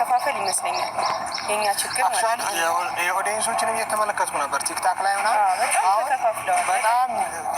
መከፋፈል ይመስለኛል የኛ ችግር ማለት ነው። የኦዲየንሶችን እየተመለከትኩ ነበር ቲክታክ ላይ በጣም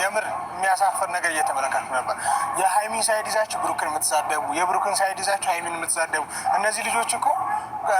የምር የሚያሳፍር ነገር እየተመለከትኩ ነበር። የሃይሚን ሳይድ ይዛችሁ ብሩክን የምትሳደቡ፣ የብሩክን ሳይድ ይዛችሁ ሃይሚን የምትሳደቡ እነዚህ ልጆች እኮ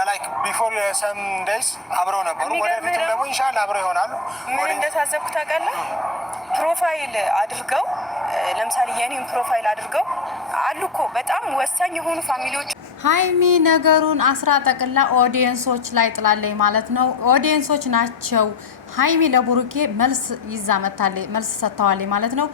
ላይክ ቢፎር ሰም ዴይስ አብረው ነበሩ። ወደፊትም ደግሞ ኢንሻአላህ አብረው ይሆናሉ። ምን እንደታዘብኩት ታውቃለህ? ፕሮፋይል አድርገው ለምሳሌ የኔን ፕሮፋይል አድርገው አሉ እኮ በጣም ወሳኝ የሆኑ ፋሚሊዎች። ሃይሚ ነገሩን አስራ ጠቅላ ኦዲየንሶች ላይ ጥላለች ማለት ነው። ኦዲየንሶች ናቸው ሃይሚ ለቡሩኬ መልስ ይዛ መታለች፣ መልስ ሰጥተዋለች ማለት ነው።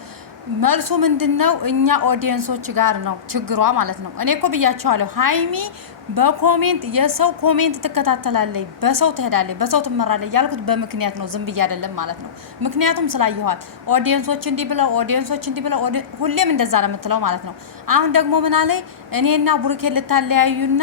መልሱ ምንድነው? እኛ ኦዲየንሶች ጋር ነው ችግሯ ማለት ነው። እኔ እኮ ብያቸዋለሁ፣ ሃይሚ በኮሜንት የሰው ኮሜንት ትከታተላለች፣ በሰው ትሄዳለች፣ በሰው ትመራለች ያልኩት በምክንያት ነው፣ ዝም ብዬ አይደለም ማለት ነው። ምክንያቱም ስላየኋት ኦዲየንሶች እንዲህ ብለው ሁሌም እንደዛ ነው የምትለው ማለት ነው። አሁን ደግሞ ምን አለኝ? እኔና ቡሩኬ ልታለያዩና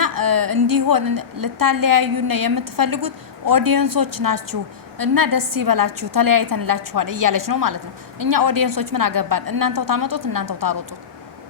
እንዲሆን ልታለያዩና የምትፈልጉት ኦዲየንሶች ናችሁ እና ደስ ይበላችሁ ተለያይተንላችኋል እያለች ነው ማለት ነው። እኛ ኦዲየንሶች ምን አገባን? እናንተው ታመጡት፣ እናንተው ታሮጡት፣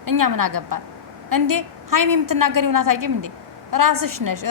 እኛ ምን አገባን እንዴ? ሃይሚ የምትናገሪውን አታውቂም እንዴ? ራስሽ ነሽ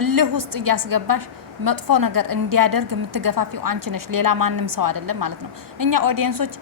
እልህ ውስጥ እያስገባሽ መጥፎ ነገር እንዲያደርግ የምትገፋፊው አንቺ ነሽ፣ ሌላ ማንም ሰው አይደለም ማለት ነው። እኛ ኦዲየንሶች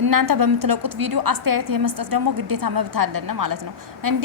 እናንተ በምትለቁት ቪዲዮ አስተያየት የመስጠት ደግሞ ግዴታ መብት አለን ማለት ነው እንዴ?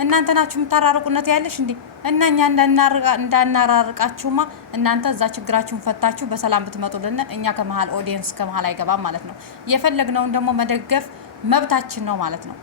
እናንተ ናችሁ የምታራርቁነት ያለሽ እንዴ? እና እኛ እንዳናራርቃችሁማ እናንተ እዛ ችግራችሁን ፈታችሁ በሰላም ብትመጡልን እኛ ከመሃል ኦዲየንስ ከመሃል አይገባም ማለት ነው። የፈለግነውን ደግሞ መደገፍ መብታችን ነው ማለት ነው።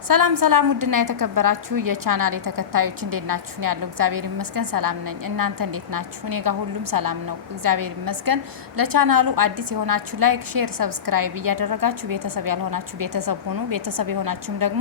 ሰላም ውድና የተከበራችሁ የቻናሌ ተከታዮች እንዴት ናችሁ? እኔ ያለው እግዚአብሔር ይመስገን ሰላም ነኝ። እናንተ እንዴት ናችሁ? እኔ ጋር ሁሉም ሰላም ነው እግዚአብሔር ይመስገን። ለቻናሉ አዲስ የሆናችሁ ላይክ፣ ሼር፣ ሰብስክራይብ እያደረጋችሁ ቤተሰብ ያልሆናችሁ ቤተሰብ ሁኑ። ቤተሰብ የሆናችሁም ደግሞ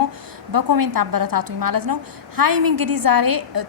በኮሜንት አበረታቱኝ ማለት ነው። ሃይሚ እንግዲህ ዛሬ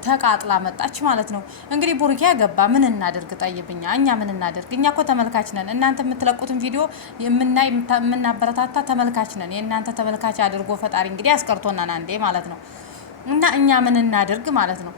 ተቃጥላ መጣች ማለት ነው። እንግዲህ ቡሩኬ ገባ። ምን እናደርግ? ጠይብኛ እኛ ምን እናደርግ? እኛ እኮ ተመልካች ነን። እናንተ የምትለቁትን ቪዲዮ የምናበረታታ ተመልካች ነን። የእናንተ ተመልካች አድርጎ ፈጣሪ እንግዲህ አስቀርቶናል አንዴ ማለት ነው። እና እኛ ምን እናደርግ ማለት ነው።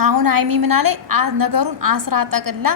አሁን ሃይሚ ምን አለኝ? ነገሩን አስራ ጠቅላ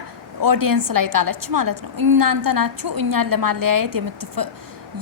ኦዲየንስ ላይ ጣለች ማለት ነው። እናንተ ናችሁ እኛን ለማለያየት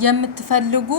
የምትፈልጉ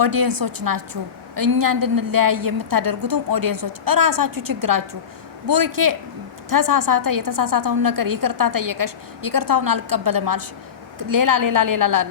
ኦዲየንሶች ናችሁ። እኛ እንድንለያይ የምታደርጉትም ኦዲየንሶች እራሳችሁ ችግራችሁ። ቡሩኬ ተሳሳተ፣ የተሳሳተውን ነገር ይቅርታ ጠየቀሽ፣ ይቅርታውን አልቀበልም አልሽ።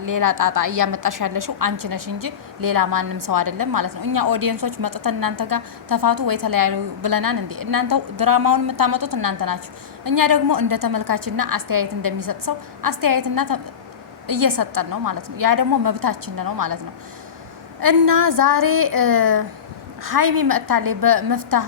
ሌላ ጣጣ እያመጣሽ ያለሽው አንቺ ነሽ እንጂ ሌላ ማንም ሰው አይደለም ማለት ነው። እኛ ኦዲየንሶች መጥተን እናንተ ጋር ተፋቱ ወይ ተለያዩ ብለናን እንዴ? እናንተ ድራማውን የምታመጡት እናንተ ናችሁ። እኛ ደግሞ እንደ ተመልካችና አስተያየት እንደሚሰጥ ሰው አስተያየትና እየሰጠን ነው ማለት ነው። ያ ደግሞ መብታችን ነው ማለት ነው። እና ዛሬ ሃይሚ መጥታለች በመፍታህ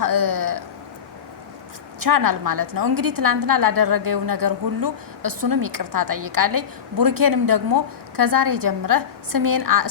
ቻናል ማለት ነው። እንግዲህ ትላንትና ላደረገው ነገር ሁሉ እሱንም ይቅርታ ጠይቃለች። ቡሩኬንም ደግሞ ከዛሬ ጀምረህ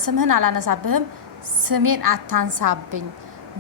ስምህን አላነሳብህም፣ ስሜን አታንሳብኝ፣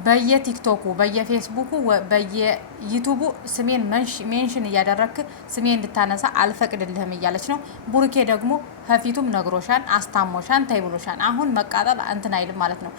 በየቲክቶኩ በየፌስቡኩ በየዩቱቡ ስሜን ሜንሽን እያደረግክ ስሜን እንድታነሳ አልፈቅድልህም እያለች ነው። ቡሩኬ ደግሞ ከፊቱም ነግሮሻን አስታሞሻን ተይብሎሻን አሁን መቃጠል እንትን አይልም ማለት ነው።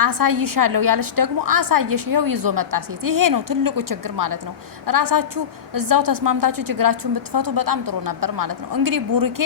አሳይሻለሁ ያለች ደግሞ አሳየሽ፣ ይሄው ይዞ መጣ ሴት። ይሄ ነው ትልቁ ችግር ማለት ነው። ራሳችሁ እዛው ተስማምታችሁ ችግራችሁን ብትፈቱ በጣም ጥሩ ነበር ማለት ነው። እንግዲህ ቡሩኬ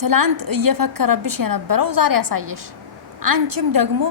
ትላንት እየፈከረብሽ የነበረው ዛሬ አሳየሽ። አንቺም ደግሞ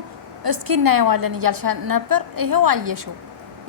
እስኪ እናየዋለን እያልሽ ነበር፣ ይሄው አየሽው።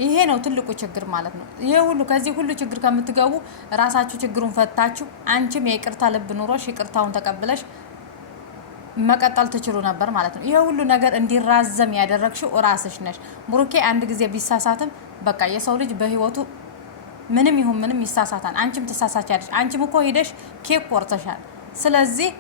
ይሄ ነው ትልቁ ችግር ማለት ነው። ይሄ ሁሉ ከዚህ ሁሉ ችግር ከምትገቡ ራሳችሁ ችግሩን ፈታችሁ አንቺም የይቅርታ ልብ ኑሮሽ ይቅርታውን ተቀብለሽ መቀጠል ትችሉ ነበር ማለት ነው። ይሄ ሁሉ ነገር እንዲራዘም ያደረግሽው ራስሽ ነሽ። ቡሩኬ አንድ ጊዜ ቢሳሳትም በቃ የሰው ልጅ በህይወቱ ምንም ይሁን ምንም ይሳሳታል። አንቺም ትሳሳቻለሽ። አንቺም እኮ ሄደሽ ኬክ ቆርጠሻል። ስለዚህ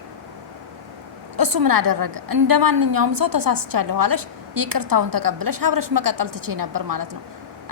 እሱ ምን አደረገ? እንደማንኛውም ሰው ተሳስቻለሁ አለሽ፣ ይቅርታውን ተቀብለሽ አብረሽ መቀጠል ትችይ ነበር ማለት ነው።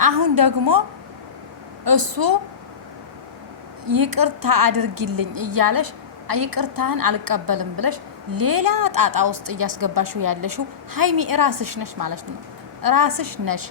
አሁን ደግሞ እሱ ይቅርታ አድርጊልኝ እያለሽ ይቅርታህን አልቀበልም ብለሽ ሌላ ጣጣ ውስጥ እያስገባሽው ያለሽው ሃይሚ ራስሽ ነሽ ማለት ነው። ራስሽ ነሽ።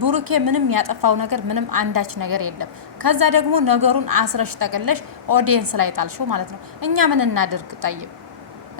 ቡሩኬ ምንም ያጠፋው ነገር ምንም አንዳች ነገር የለም። ከዛ ደግሞ ነገሩን አስረሽ ጠቅለሽ ኦዲየንስ ላይ ጣልሽው ማለት ነው። እኛ ምን እናድርግ? ጠይብ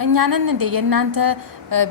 እኛንን እንደ የእናንተ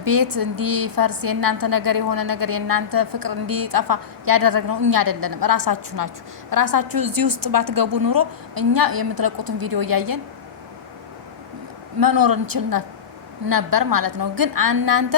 ቤት እንዲፈርስ የእናንተ ነገር የሆነ ነገር የእናንተ ፍቅር እንዲጠፋ ያደረግነው እኛ አይደለንም፣ ራሳችሁ ናችሁ። ራሳችሁ እዚህ ውስጥ ባትገቡ ኑሮ እኛ የምትለቁትን ቪዲዮ እያየን መኖር እንችል ነበር ማለት ነው። ግን እናንተ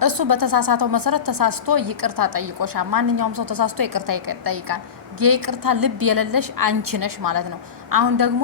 እሱ በተሳሳተው መሰረት ተሳስቶ ይቅርታ ጠይቆሻል። ማንኛውም ሰው ተሳስቶ ይቅርታ ይጠይቃል። የይቅርታ ልብ የሌለሽ አንቺ ነሽ ማለት ነው። አሁን ደግሞ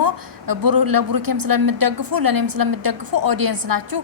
ለብሩኬም ስለምትደግፉ ለኔም ስለምትደግፉ ኦዲየንስ ናችሁ።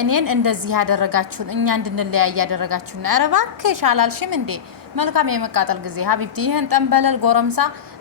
እኔን እንደዚህ ያደረጋችሁን እኛ እንድንለያይ ያደረጋችሁን። ኧረ እባክሽ አላልሽም እንዴ? መልካም የመቃጠል ጊዜ ሀቢብቲ። ይሄን ጠንበለል ጎረምሳ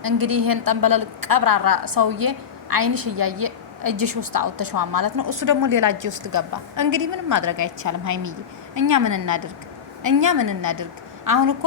እንግዲህ ይሄን ጠንበለል ቀብራራ ሰውዬ አይንሽ እያየ እጅሽ ውስጥ አውጥተሽዋል ማለት ነው። እሱ ደግሞ ሌላ እጅ ውስጥ ገባ። እንግዲህ ምንም ማድረግ አይቻልም ሀይሚዬ። እኛ ምን እናድርግ? አሁን እኮ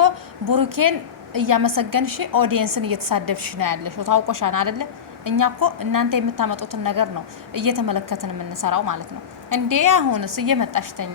ብሩኬን እያመሰገንሽ ኦዲየንስን እየተሳደብሽ ነው ያለሽ። ታውቆሻን አይደለ? እኛ እኮ እናንተ የምታመጡትን ነገር ነው እየተመለከትን የምንሰራው ማለት ነው። እንዴ አሁንስ እየመጣሽ ተኝ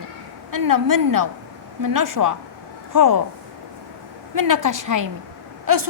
እና ምን ነው ሸዋ ምን ነካሽ ሀይሚ? እሱ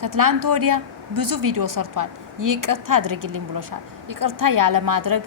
ከትላንት ወዲያ ብዙ ቪዲዮ ሰርቷል። ይቅርታ አድርግልኝ ብሎሻል። ይቅርታ ያለ ማድረግ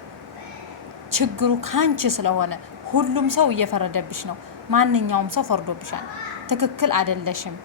ችግሩ ካንቺ ስለሆነ ሁሉም ሰው እየፈረደብሽ ነው። ማንኛውም ሰው ፈርዶብሻል። ትክክል አይደለሽም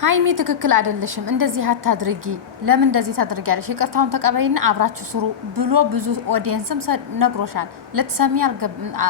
ሀይሚ፣ ትክክል አይደለሽም። እንደዚህ አታድርጊ። ለምን እንደዚህ ታድርጊያለሽ? ይቅርታውን ተቀበይና አብራችሁ ስሩ ብሎ ብዙ ኦዲየንስም ነግሮሻል። ልትሰሚ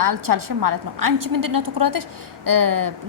አልቻልሽም ማለት ነው። አንቺ ምንድነው ትኩረትሽ?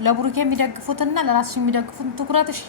ለብሩኬ የሚደግፉትና ለራስሽ የሚደግፉት ትኩረትሽ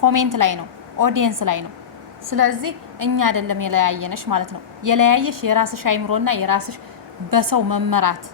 ኮሜንት ላይ ነው፣ ኦዲየንስ ላይ ነው። ስለዚህ እኛ አይደለም የለያየነሽ ማለት ነው። የለያየሽ የራስሽ አይምሮና የራስሽ በሰው መመራት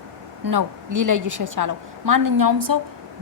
ነው ሊለይሽ የቻለው። ማንኛውም ሰው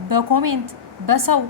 በኮሜንት በሰው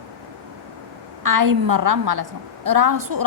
አይመራም ማለት ነው።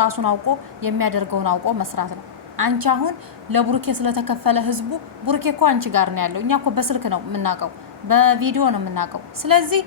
ራሱን አውቆ የሚያደርገውን አውቆ መስራት ነው። አንቺ አሁን ለብሩኬ ስለተከፈለ ህዝቡ ብሩኬ እኮ አንቺ ጋር ነው ያለው። እኛ እኮ በስልክ ነው የምናውቀው፣ በቪዲዮ ነው የምናውቀው። ስለዚህ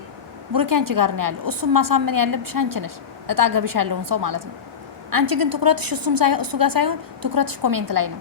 ብሩኬ አንቺ ጋር ነው ያለው። እሱም ማሳመን ያለብሽ አንቺ ነሽ፣ እጣ ገብሽ ያለውን ሰው ማለት ነው። አንቺ ግን ትኩረትሽ እሱ ጋር ሳይሆን ትኩረትሽ ኮሜንት ላይ ነው።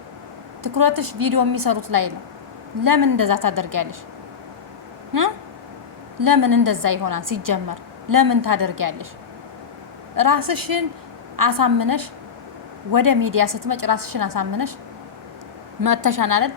ትኩረትሽ ቪዲዮ የሚሰሩት ላይ ነው። ለምን እንደዛ ታደርጊያለሽ? ለምን እንደዛ ይሆናል? ሲጀመር ለምን ታደርጊያለሽ? ራስሽን አሳምነሽ ወደ ሚዲያ ስትመጭ ራስሽን አሳምነሽ መተሻን አይደል?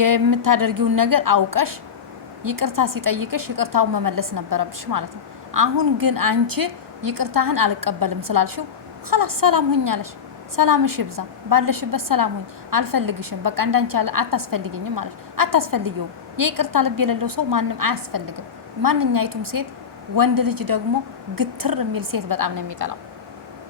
የምታደርጊውን ነገር አውቀሽ ይቅርታ ሲጠይቅሽ ይቅርታውን መመለስ ነበረብሽ ማለት ነው። አሁን ግን አንቺ ይቅርታህን አልቀበልም ስላልሽው خلاص ሰላም ሁኛለሽ። ሰላምሽ ይብዛ፣ ባለሽበት ሰላም ሁኝ። አልፈልግሽም፣ በቃ እንዳንቺ አታስፈልጊኝም ማለት አታስፈልጊውም። የይቅርታ ልብ የሌለው ሰው ማንም አያስፈልግም። ማንኛይቱም ሴት ወንድ ልጅ ደግሞ ግትር የሚል ሴት በጣም ነው የሚጠላው።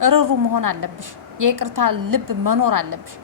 እርሩ መሆን አለብሽ። የይቅርታ ልብ መኖር አለብሽ።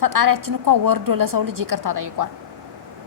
ፈጣሪያችን እኮ ወርዶ ለሰው ልጅ ይቅርታ ጠይቋል።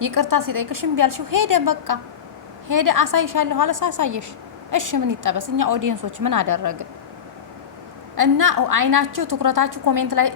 ይቅርታ ሲጠይቅሽ እምቢ አልሽው፣ ሄደ፣ በቃ ሄደ። አሳይሻለሁ አለ፣ ሳሳየሽ። እሺ ምን ይጠበስ? እኛ ኦዲየንሶች ምን አደረግን? እና አይናችሁ ትኩረታችሁ ኮሜንት ላይ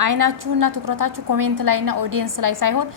አይናችሁና ትኩረታችሁ ኮሜንት ላይና ኦዲየንስ ላይ ሳይሆን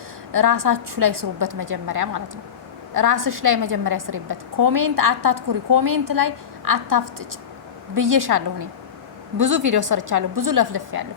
ራሳችሁ ላይ ስሩበት መጀመሪያ ማለት ነው። ራስሽ ላይ መጀመሪያ ስሪበት። ኮሜንት አታትኩሪ፣ ኮሜንት ላይ አታፍጥጭ ብዬሻለሁ። እኔ ብዙ ቪዲዮ ሰርቻለሁ፣ ብዙ ለፍልፌያለሁ።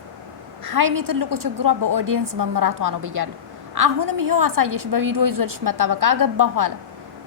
ሀይሚ ትልቁ ችግሯ በኦዲየንስ መመራቷ ነው ብያለሁ። አሁንም ይሄው አሳየሽ፣ በቪዲዮ ይዞልሽ መጣ። በቃ አገባሁ አለ።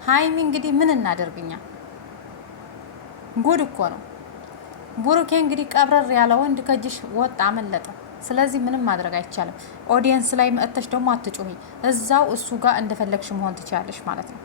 ሀይሚ እንግዲህ ምን እናደርግኛ? ጉድ እኮ ነው። ብሩኬ እንግዲህ ቀብረር ያለ ወንድ ከእጅሽ ወጣ፣ አመለጠ። ስለዚህ ምንም ማድረግ አይቻልም። ኦዲየንስ ላይ መጥተሽ ደግሞ አትጩሂ። እዛው እሱ ጋር እንደፈለግሽ መሆን ትችላለሽ ማለት ነው።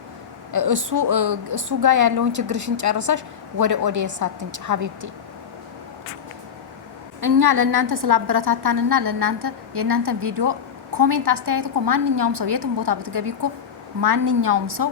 እሱ ጋር ያለውን ችግርሽን ጨርሰሽ ወደ ኦዲየንስ አትንጭ ሀቢብቲ። እኛ ለእናንተ ስላበረታታንና ለእናንተ የእናንተን ቪዲዮ ኮሜንት አስተያየት እኮ ማንኛውም ሰው የትም ቦታ ብትገቢ እኮ ማንኛውም ሰው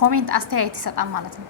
ኮሜንት አስተያየት ይሰጣል ማለት ነው።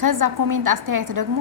ከዛ ኮሜንት አስተያየት ደግሞ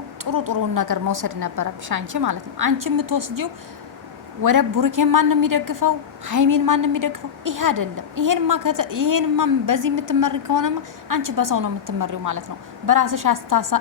ጥሩን ነገር መውሰድ ነበረብሽ አንቺ ማለት ነው። አንቺ የምትወስጂው ወደ ብሩኬን ማን የሚደግፈው ሀይሚን ማን የሚደግፈው ይሄ አይደለም። ይሄንማ በዚህ የምትመሪ ከሆነማ አንቺ በሰው ነው የምትመሪው ማለት ነው። በራስሽ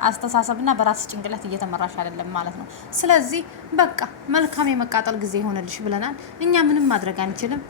አስተሳሰብና በራስሽ ጭንቅላት እየተመራሽ አይደለም ማለት ነው። ስለዚህ በቃ መልካም የመቃጠል ጊዜ ይሆንልሽ ብለናል። እኛ ምንም ማድረግ አንችልም።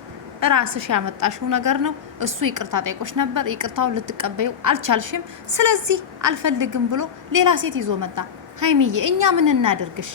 ራስሽ ያመጣሽው ነገር ነው። እሱ ይቅርታ ጠይቆሽ ነበር፣ ይቅርታውን ልትቀበዩ አልቻልሽም። ስለዚህ አልፈልግም ብሎ ሌላ ሴት ይዞ መጣ። ሀይሚዬ እኛ ምን እናድርግሽ?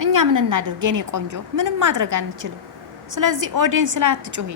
እኛ ምን እናድርግ? የኔ ቆንጆ ምንም ማድረግ አንችልም። ስለዚህ ኦዲየንስ ላይ አትጩሂ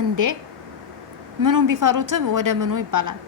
እንዴ። ምኑን ቢፈሩትም ወደ ምኑ ይባላል።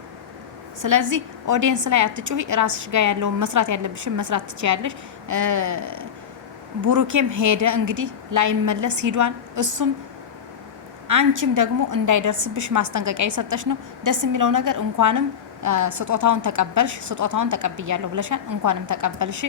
ስለዚህ ኦዲየንስ ላይ አትጩሂ። ራስሽ ጋር ያለውን መስራት ያለብሽን መስራት ትችያለሽ። ብሩኬም ሄደ እንግዲህ ላይመለስ ሂዷን። እሱም አንቺም ደግሞ እንዳይደርስብሽ ማስጠንቀቂያ የሰጠሽ ነው። ደስ የሚለው ነገር እንኳንም ስጦታውን ተቀበልሽ። ስጦታውን ተቀብያለሁ ብለሻል። እንኳንም ተቀበልሽ።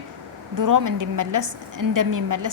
ድሮም እንደሚመለስ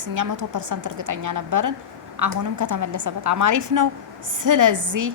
እኛ 100% እርግጠኛ ነበርን። አሁንም ከተመለሰ በጣም አሪፍ ነው። ስለዚህ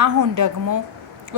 አሁን ደግሞ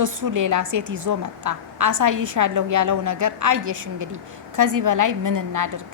እሱ ሌላ ሴት ይዞ መጣ። አሳይሻለሁ ያለው ነገር አየሽ። እንግዲህ ከዚህ በላይ ምን እናድርግ?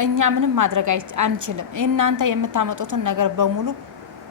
እኛ ምንም ማድረግ አንችልም። እናንተ የምታመጡትን ነገር በሙሉ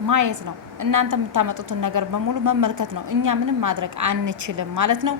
ማየት ነው። እናንተ የምታመጡትን ነገር በሙሉ መመልከት ነው። እኛ ምንም ማድረግ አንችልም ማለት ነው።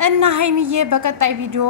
እና ሀይሚዬ በቀጣይ ቪዲዮ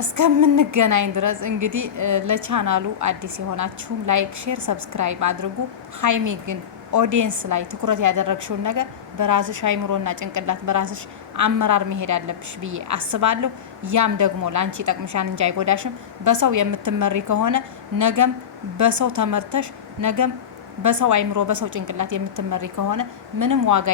እስከምንገናኝ ድረስ እንግዲህ ለቻናሉ አዲስ የሆናችሁም ላይክ፣ ሼር፣ ሰብስክራይብ አድርጉ። ሀይሚ ግን ኦዲየንስ ላይ ትኩረት ያደረግሽውን ነገር በራስሽ አይምሮና ጭንቅላት በራስሽ አመራር መሄድ አለብሽ ብዬ አስባለሁ። ያም ደግሞ ለአንቺ ጠቅምሻን እንጂ አይጎዳሽም። በሰው የምትመሪ ከሆነ ነገም በሰው ተመርተሽ ነገም በሰው አይምሮ በሰው ጭንቅላት የምትመሪ ከሆነ ምንም ዋጋ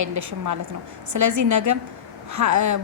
የለሽም ማለት ነው። ስለዚህ ነገም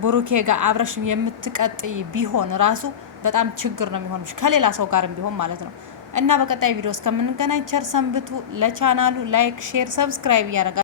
ብሩኬ ጋር አብረሽ የምትቀጥይ ቢሆን ራሱ በጣም ችግር ነው የሚሆንሽ ከሌላ ሰው ጋርም ቢሆን ማለት ነው። እና በቀጣይ ቪዲዮ እስከምንገናኝ ቸር ሰንብቱ። ለቻናሉ ላይክ፣ ሼር፣ ሰብስክራይብ እያደረጋችሁ